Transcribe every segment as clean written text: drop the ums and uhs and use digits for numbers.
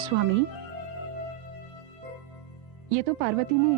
स्वामी, ये तो पार्वती ने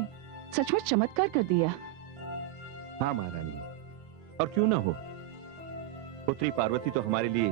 सचमुच चमत्कार कर दिया। हाँ महारानी, और क्यों ना हो। पुत्री पार्वती तो हमारे लिए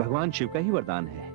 भगवान शिव का ही वरदान है।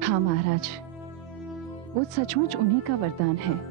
हाँ महाराज, वो सचमुच उन्हीं का वरदान है।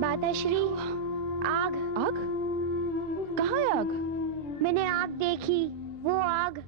माताश्री, आग। आग? कहाँ है आग? मैंने आग देखी, वो आग।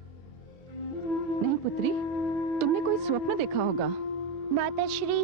नहीं पुत्री, तुमने कोई स्वप्न देखा होगा। माताश्री,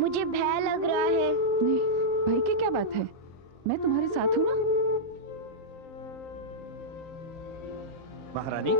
मुझे भय लग रहा है। नहीं, भय की क्या बात है, मैं तुम्हारे साथ हूँ ना। महारानी,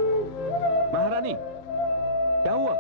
महारानी, क्या हुआ?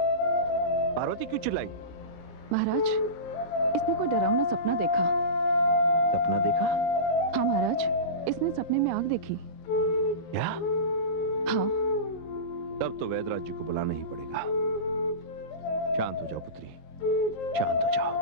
पार्वती क्यों चिल्लाई? महाराज, इसने कोई डरावना सपना देखा। सपना देखा? हाँ महाराज, इसने सपने में आग देखी। क्या? हाँ। तब तो वैदराज जी को बुलाना ही पड़ेगा। शांत हो जाओ पुत्री, शांत हो जाओ।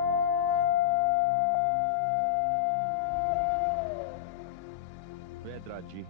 वैदराज जी,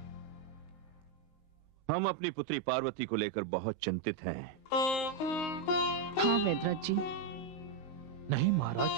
हम अपनी पुत्री पार्वती को लेकर बहुत चिंतित हैं। हाँ वैदराज जी। नहीं महाराज,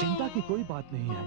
चिंता की कोई बात नहीं है।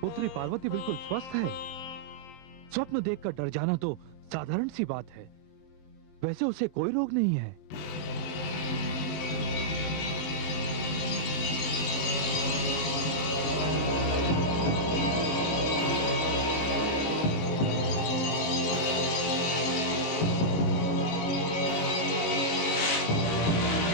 पुत्री पार्वती बिल्कुल स्वस्थ है। स्वप्न देखकर डर जाना तो साधारण सी बात है। वैसे उसे कोई रोग नहीं है।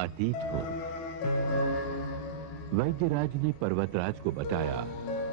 अतीत हूं। वैद्यराज ने पर्वतराज को बताया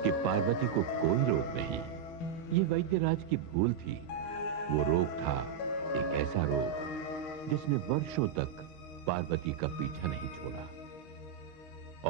कि पार्वती को कोई रोग नहीं। ये वैद्यराज की भूल थी। वो रोग था एक ऐसा रोग जिसने वर्षों तक पार्वती का पीछा नहीं छोड़ा,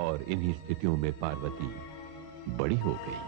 और इन्हीं स्थितियों में पार्वती बड़ी हो गई।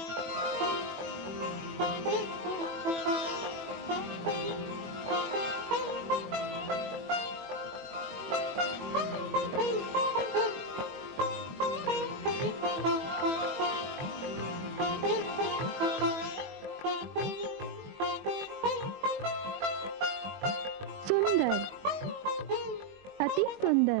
अति सुंदर,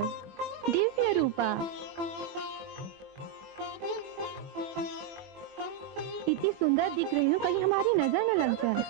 दिव्य रूपा। इतनी सुंदर दिख रही हूँ, कहीं हमारी नजर न लग जाए।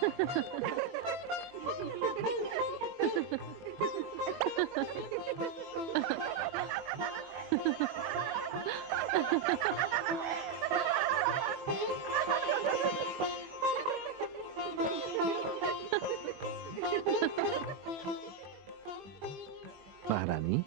महारानी,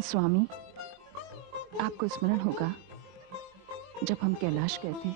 स्वामी, आपको स्मरण होगा जब हम कैलाश गए थे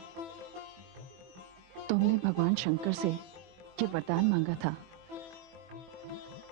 तो हमने भगवान शंकर से ये वरदान मांगा था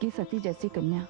कि सती जैसी कन्या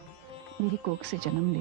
मेरी कोख से जन्म ले।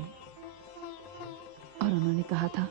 और उन्होंने कहा था,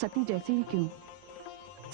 सती जैसी ही क्यों,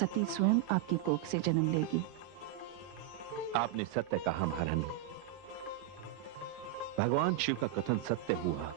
सती स्वयं आपकी कोख से जन्म लेगी। आपने सत्य कहा महारानी। भगवान शिव का कथन सत्य हुआ।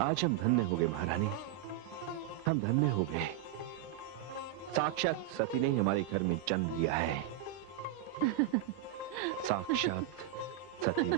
आज हम धन्य हो गए महारानी, हम धन्य हो गए। साक्षात सती ने हमारे घर में जन्म लिया है। साक्षात सती ने।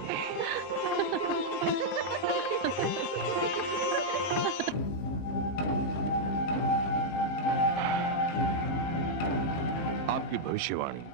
आपकी भविष्यवाणी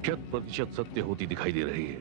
100% सत्य होती दिखाई दे रही है।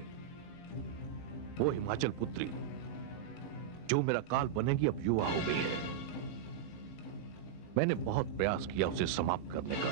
वो हिमाचल पुत्री जो मेरा काल बनेगी अब युवा हो गई है। मैंने बहुत प्रयास किया उसे समाप्त करने का,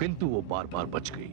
किंतु वो बार बार बच गई।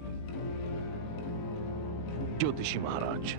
ज्योतिषी महाराज,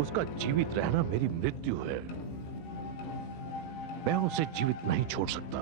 उसका जीवित रहना मेरी मृत्यु है। मैं उसे जीवित नहीं छोड़ सकता।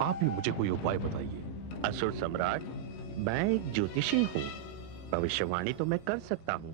आप ही मुझे कोई उपाय बताइए। असुर सम्राट, मैं एक ज्योतिषी हूं। भविष्यवाणी तो मैं कर सकता हूं,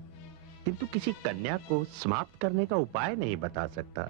किंतु किसी कन्या को समाप्त करने का उपाय नहीं बता सकता।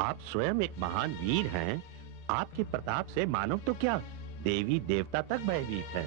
आप स्वयं एक महान वीर हैं। आपके प्रताप से मानव तो क्या, देवी देवता तक भयभीत है।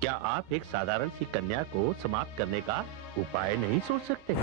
क्या आप एक साधारण सी कन्या को समाप्त करने का उपाय नहीं सोच सकते?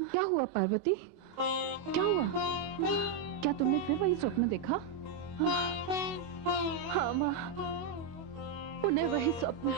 क्या हुआ पार्वती? क्या हुआ? क्या तुमने फिर वही स्वप्न देखा? हाँ माँ, उन्हें वही स्वप्न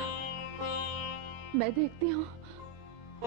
मैं देखती हूँ।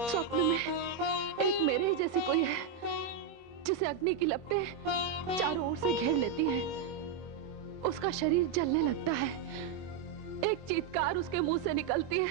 स्वप्न में एक मेरे ही जैसी कोई है जिसे अग्नि की लपटें चारों ओर से घेर लेती हैं। उसका शरीर जलने लगता है। एक चीत्कार उसके मुंह से निकलती है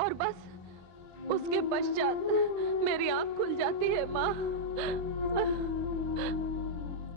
और बस उसके पश्चात मेरी आंख खुल जाती है। माँ,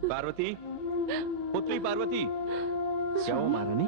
पार्वती, पुत्री पार्वती, क्या हुआ महारानी?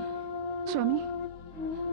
स्वामी,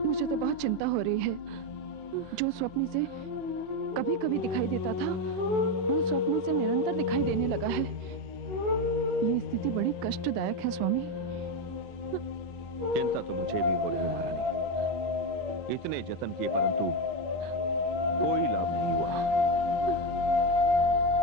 मुझे तो बहुत चिंता हो रही है। जो स्वप्न से कभी कभी दिखाई देता था वो स्वप्न से निरंतर दिखाई देने लगा है। ये स्थिति बड़ी कष्टदायक है स्वामी। चिंता तो मुझे भी हो रही है महारानी। इतने जतन किए परंतु कोई लाभ नहीं हुआ।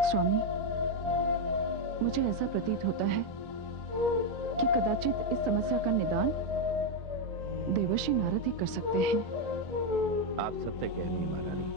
स्वामी, मुझे ऐसा प्रतीत होता है कि कदाचित इस समस्या का निदान देवर्षि नारद ही कर सकते हैं। आप सत्य कह रही हैं महारानी।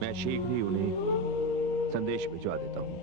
मैं शीघ्र ही उन्हें संदेश भिजवा देता हूं।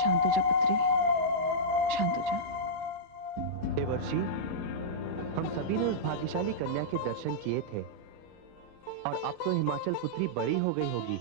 शांत हो जा पुत्री, शांत हो जा। देवर्षि, हम सभी ने उस भाग्यशाली कन्या के दर्शन किए थे और अब तो हिमाचल पुत्री बड़ी हो गई होगी।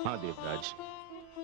हाँ देवराज,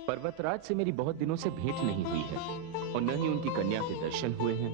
पर्वतराज से मेरी बहुत दिनों से भेंट नहीं हुई है और न ही उनकी कन्या के दर्शन हुए हैं।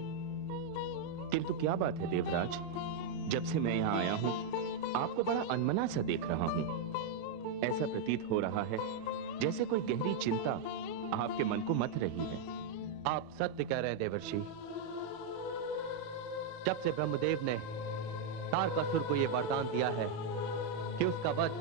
किंतु क्या बात है देवराज, जब से मैं यहाँ आया हूँ आपको बड़ा अनमना सा देख रहा हूँ। ऐसा प्रतीत हो रहा है जैसे कोई गहरी चिंता आपके मन को मथ रही है। आप सत्य कह रहे हैं देवर्षि। जब से ब्रह्मदेव ने तारकासुर को यह वरदान दिया है कि उसका वध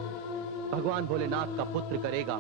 भगवान भोलेनाथ का पुत्र करेगा,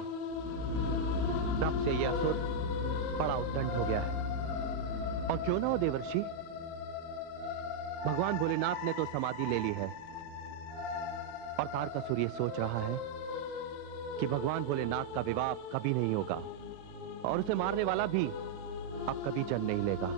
तब से यह असुर बड़ा उद्दंड हो गया है। और क्यों ना हो देवर्षि, भगवान भोलेनाथ ने तो समाधि ले ली है और तारकासुर यह सोच रहा है कि भगवान भोलेनाथ का विवाह कभी नहीं होगा और उसे मारने वाला भी अब कभी जन्म नहीं लेगा।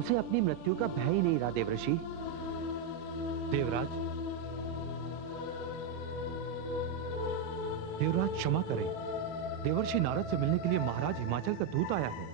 उसे अपनी मृत्यु का भय ही नहीं रहा देवर्षि। देवराज, देवराज क्षमा करें। देवर्षि नारद से मिलने के लिए महाराज हिमाचल का दूत आया है,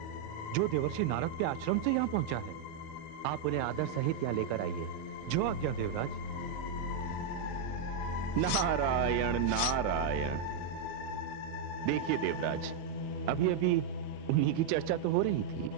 जो देवर्षि नारद के आश्रम से यहाँ पहुंचा है। आप उन्हें आदर सहित यहाँ लेकर आइए। जो आज्ञा देवराज। नारायण नारायण। देखिए देवराज, अभी अभी उन्हीं की चर्चा तो हो रही थी।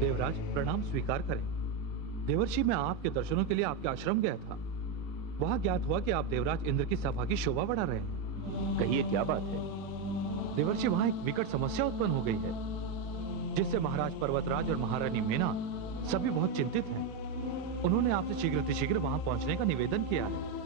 देवराज प्रणाम स्वीकार करें। देवर्षि मैं आपके दर्शनों के लिए आपके आश्रम गया था। वहां ज्ञात हुआ कि आप देवराज इंद्र की सभा की शोभा बढ़ा रहे हैं। कहिए क्या बात है? देवर्षि वहां एक विकट समस्या उत्पन्न हो गई है, जिससे महाराज पर्वतराज और महारानी मीना सभी बहुत चिंतित हैं। उन्होंने आपसे शीघ्र वहां पहुंचने का निवेदन किया है।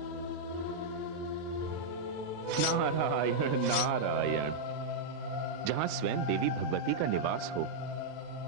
नारायण नारायण। जहां स्वयं देवी भगवती का निवास हो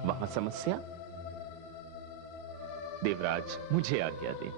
वहां समस्या? देवराज मुझे आज्ञा दें।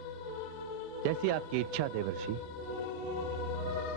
जैसी आपकी इच्छा देवर्षि।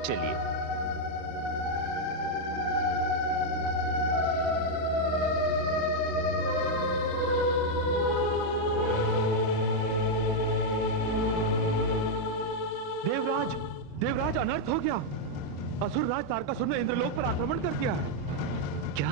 चलिए। देवराज, देवराज अनर्थ हो गया। असुर राज तारकासुर ने इंद्रलोक पर आक्रमण कर दिया है। क्या?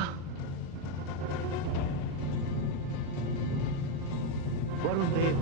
वरुण देव,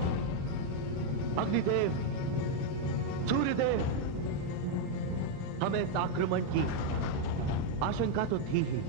अग्निदेव, सूर्यदेव, हमें इस आक्रमण की आशंका तो थी ही।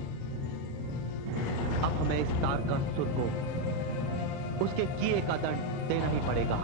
अब हमें इस तारकासुर को उसके किए का दंड देना ही पड़ेगा।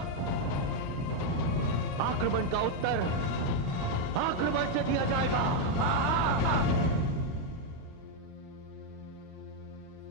आक्रमण का उत्तर आक्रमण से दिया जाएगा।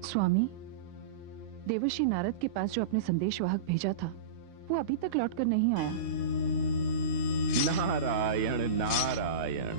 स्वामी, देवर्षि नारद के पास जो अपने संदेशवाहक भेजा था वो अभी तक लौटकर नहीं आया। नारायण नारायण।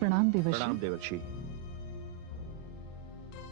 प्रणाम देवर्षि। प्रणाम देवर्षि।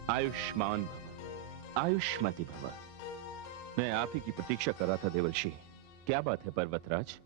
आयुष्मान भव, आयुष्मति भव। मैं आप ही की प्रतीक्षा कर रहा था देवर्षि। क्या बात है पर्वतराज?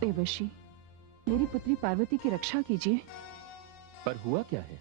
देवर्षि, मेरी पुत्री पार्वती की रक्षा कीजिए। पर हुआ क्या है?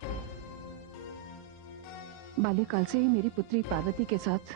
बाल्यकाल से ही मेरी पुत्री पार्वती के साथ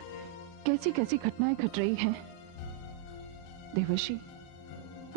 कैसी कैसी घटनाएं घट रही हैं। देवर्षि,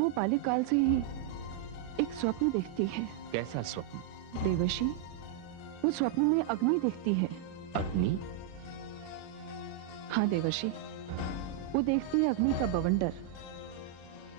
वो बाल्यकाल से ही एक स्वप्न देखती है। कैसा स्वप्न? देवर्षि, वो स्वप्न में अग्नि देखती है। अग्नि? हाँ देवर्षि, वो देखती है अग्नि का बवंडर।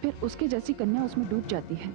फिर उसके जैसी कन्या उसमें डूब जाती है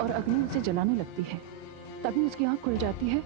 और अग्नि उसे जलाने लगती है। तभी उसकी आंख खुल जाती है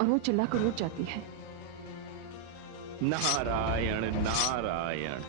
और वो चिल्लाकर उठ जाती है। नारायण नारायण।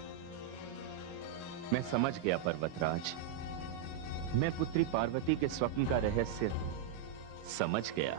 मैं समझ गया पर्वतराज। मैं पुत्री पार्वती के स्वप्न का रहस्य समझ गया।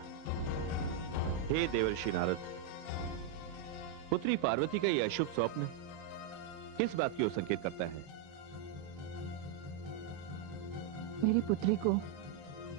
हे देवर्षि नारद, पुत्री पार्वती का यह अशुभ स्वप्न किस बात की ओर संकेत करता है? मेरी पुत्री को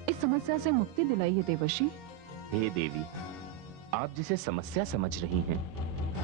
इस समस्या से मुक्ति दिलाइए देवर्षि। हे देवी, आप जिसे समस्या समझ रही हैं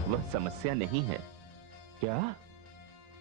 वह समस्या नहीं है। क्या?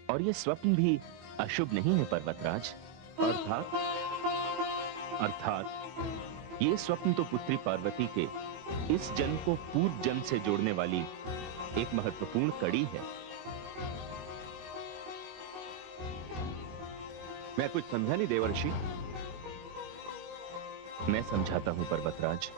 और यह स्वप्न भी अशुभ नहीं है पर्वतराज। अर्थात ये स्वप्न तो पुत्री पार्वती के इस जन्म को पूर्व जन्म से जोड़ने वाली एक महत्वपूर्ण कड़ी है। मैं कुछ समझा नहीं देवर्षि। मैं समझाता हूं पर्वतराज।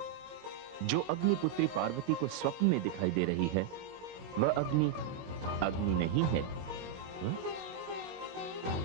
जो अग्नि पुत्री पार्वती को स्वप्न में दिखाई दे रही है वह अग्नि नहीं है।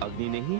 अग्नि नहीं?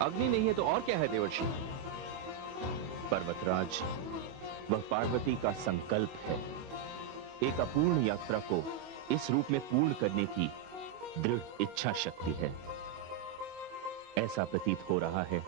अग्नि नहीं है तो और क्या है देवर्षि? पर्वतराज, वह पार्वती का संकल्प है। एक अपूर्ण यात्रा को इस रूप में पूर्ण करने की दृढ़ इच्छा शक्ति है। ऐसा प्रतीत हो रहा है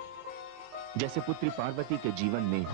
जैसे पुत्री पार्वती के जीवन में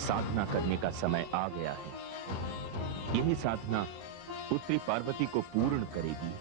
साधना करने का समय आ गया है। यही साधना पुत्री पार्वती को पूर्ण करेगी।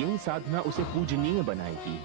यही साधना उसे पूजनीय बनाएगी।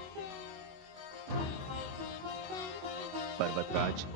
पर्वतराज,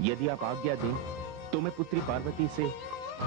यदि आप आज्ञा दें तो मैं पुत्री पार्वती से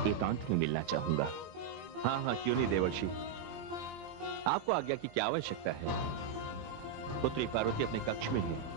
एकांत में मिलना चाहूंगा। हाँ हाँ, क्यों नहीं देवर्षि। आपको आज्ञा की क्या आवश्यकता है? पुत्री पार्वती अपने कक्ष में है।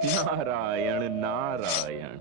नारायण नारायण।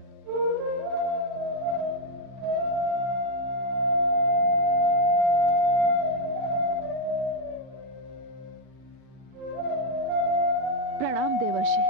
प्रणाम देवर्षि।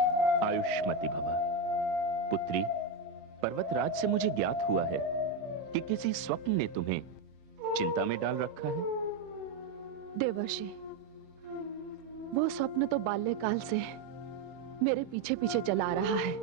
आयुष्मती भव। पुत्री, पर्वतराज से मुझे ज्ञात हुआ है कि किसी स्वप्न ने तुम्हें चिंता में डाल रखा है। देवर्षि, वो स्वप्न तो बाल्यकाल से मेरे पीछे पीछे चला आ रहा है।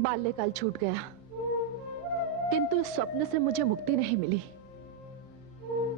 बाल्यकाल छूट गया, किंतु इस स्वप्न से मुझे मुक्ति नहीं मिली।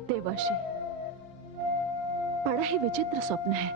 देवर्षि, बड़ा ही विचित्र स्वप्न है।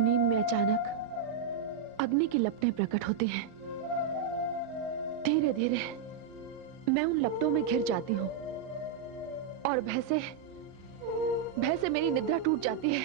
नींद में अचानक अग्नि की लपटें प्रकट होती हैं। धीरे धीरे मैं उन लपटों में घिर जाती हूं और भय से मेरी निद्रा टूट जाती है।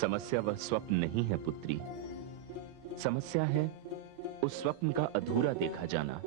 समस्या वह स्वप्न नहीं है पुत्री। समस्या है उस स्वप्न का अधूरा देखा जाना।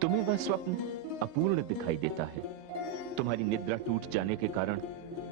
तुम्हें वह स्वप्न अपूर्ण दिखाई देता है। तुम्हारी निद्रा टूट जाने के कारण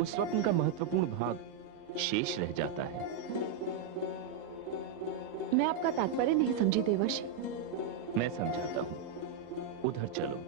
उस स्वप्न का महत्वपूर्ण भाग शेष रह जाता है। मैं आपका तात्पर्य नहीं समझी देवर्षि। मैं समझाता हूं, उधर चलो।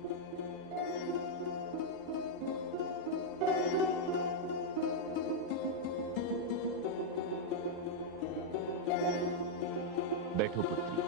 बैठो पुत्री।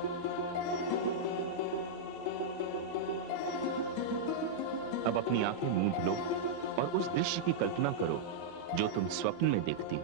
अब अपनी आंखें मूंद लो और उस दृश्य की कल्पना करो जो तुम स्वप्न में देखती हो।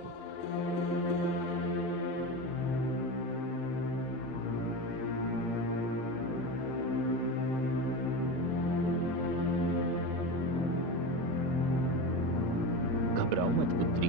घबराओ मत पुत्री,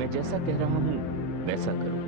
मैं जैसा कह रहा हूं वैसा करो।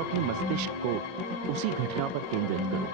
अपने मस्तिष्क को उसी घटना पर केंद्रित करो।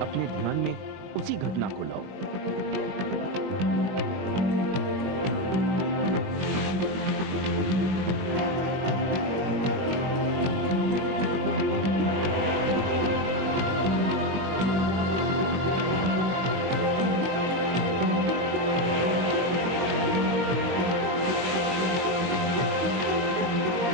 अपने ध्यान में उसी घटना को लाओ।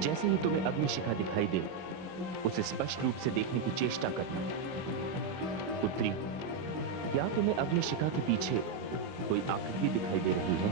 जैसे ही तुम्हें अग्निशिखा दिखाई दे, उसे स्पष्ट रूप से देखने की चेष्टा करना। पुत्री, क्या तुम्हें अग्निशिखा के पीछे कोई आकृति दिखाई दे रही है?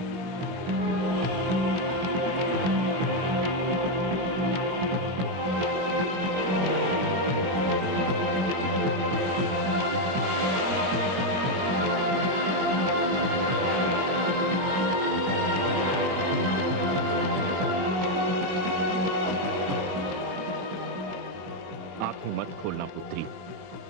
मत खोलना पुत्री।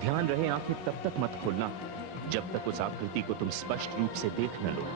ध्यान रहे आंखें तब तक मत खोलना जब तक उस आकृति को तुम स्पष्ट रूप से देख न लो।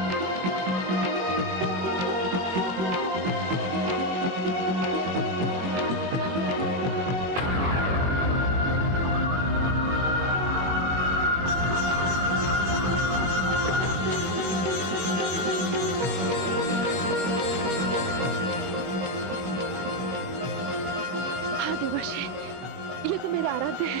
ये तो मेरा आराध्य है,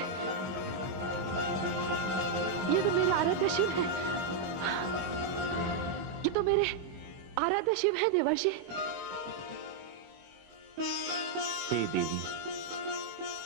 ये तो मेरा आराध्य शिव है, ये तो मेरे आराध्य शिव है देवर्षि। हे देवी,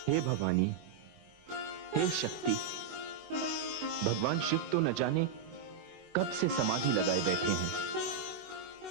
हे भवानी, हे शक्ति, भगवान शिव तो न जाने कब से समाधि लगाए बैठे हैं।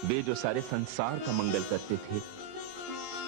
वे जो सारे संसार का मंगल करते थे,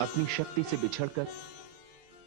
अपनी शक्ति से बिछड़कर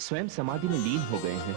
स्वयं समाधि में लीन हो गए हैं।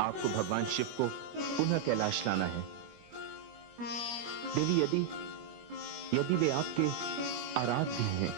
आपको भगवान शिव को पुनः कैलाश लाना है। देवी, यदि वे आपके आराध्य हैं,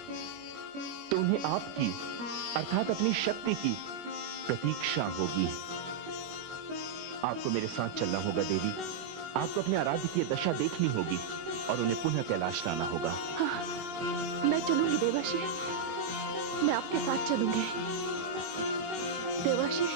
तो उन्हें आपकी अर्थात अपनी शक्ति की प्रतीक्षा होगी। आपको मेरे साथ चलना होगा देवी। आपको अपने आराध्य की दशा देखनी होगी और उन्हें पुनः कैलाश लाना होगा। हाँ, मैं चलूंगी देवर्षि, मैं आपके साथ चलूंगी। देवर्षि,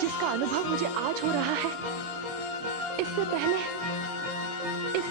जिसका अनुभव मुझे आज हो रहा है, इससे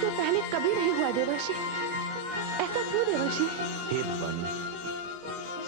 पहले कभी नहीं हुआ देवर्षि। ऐसा क्यों देवर्षि? हे भवानी,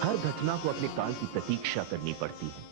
हर घटना को अपने काल की प्रतीक्षा करनी पड़ती है।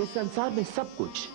इस संसार में सब कुछ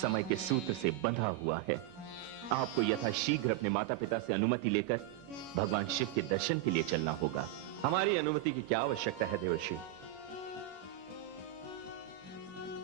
समय के सूत्र से बंधा हुआ है। आपको यथाशीघ्र अपने माता पिता से अनुमति लेकर भगवान शिव के दर्शन के लिए चलना होगा। हमारी अनुमति की क्या आवश्यकता है देवर्षि?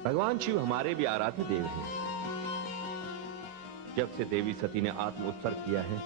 भगवान शिव हमारे भी आराध्य देव हैं। जब से देवी सती ने आत्म उत्सर्ग किया है,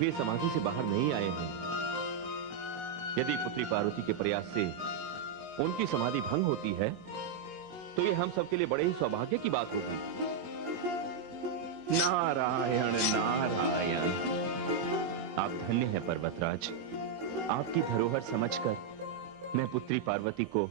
वे समाधि से बाहर नहीं आए हैं। यदि पुत्री पार्वती के प्रयास से उनकी समाधि भंग होती है, तो ये हम सबके लिए बड़े ही सौभाग्य की बात होगी। नारायण नारायण, आप धन्य हैं पर्वतराज। आपकी धरोहर समझकर मैं पुत्री पार्वती को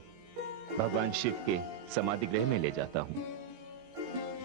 भगवान शिव के समाधि गृह में ले जाता हूं।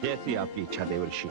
जैसी आपकी इच्छा देवर्षि।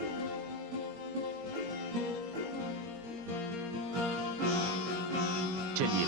चलिए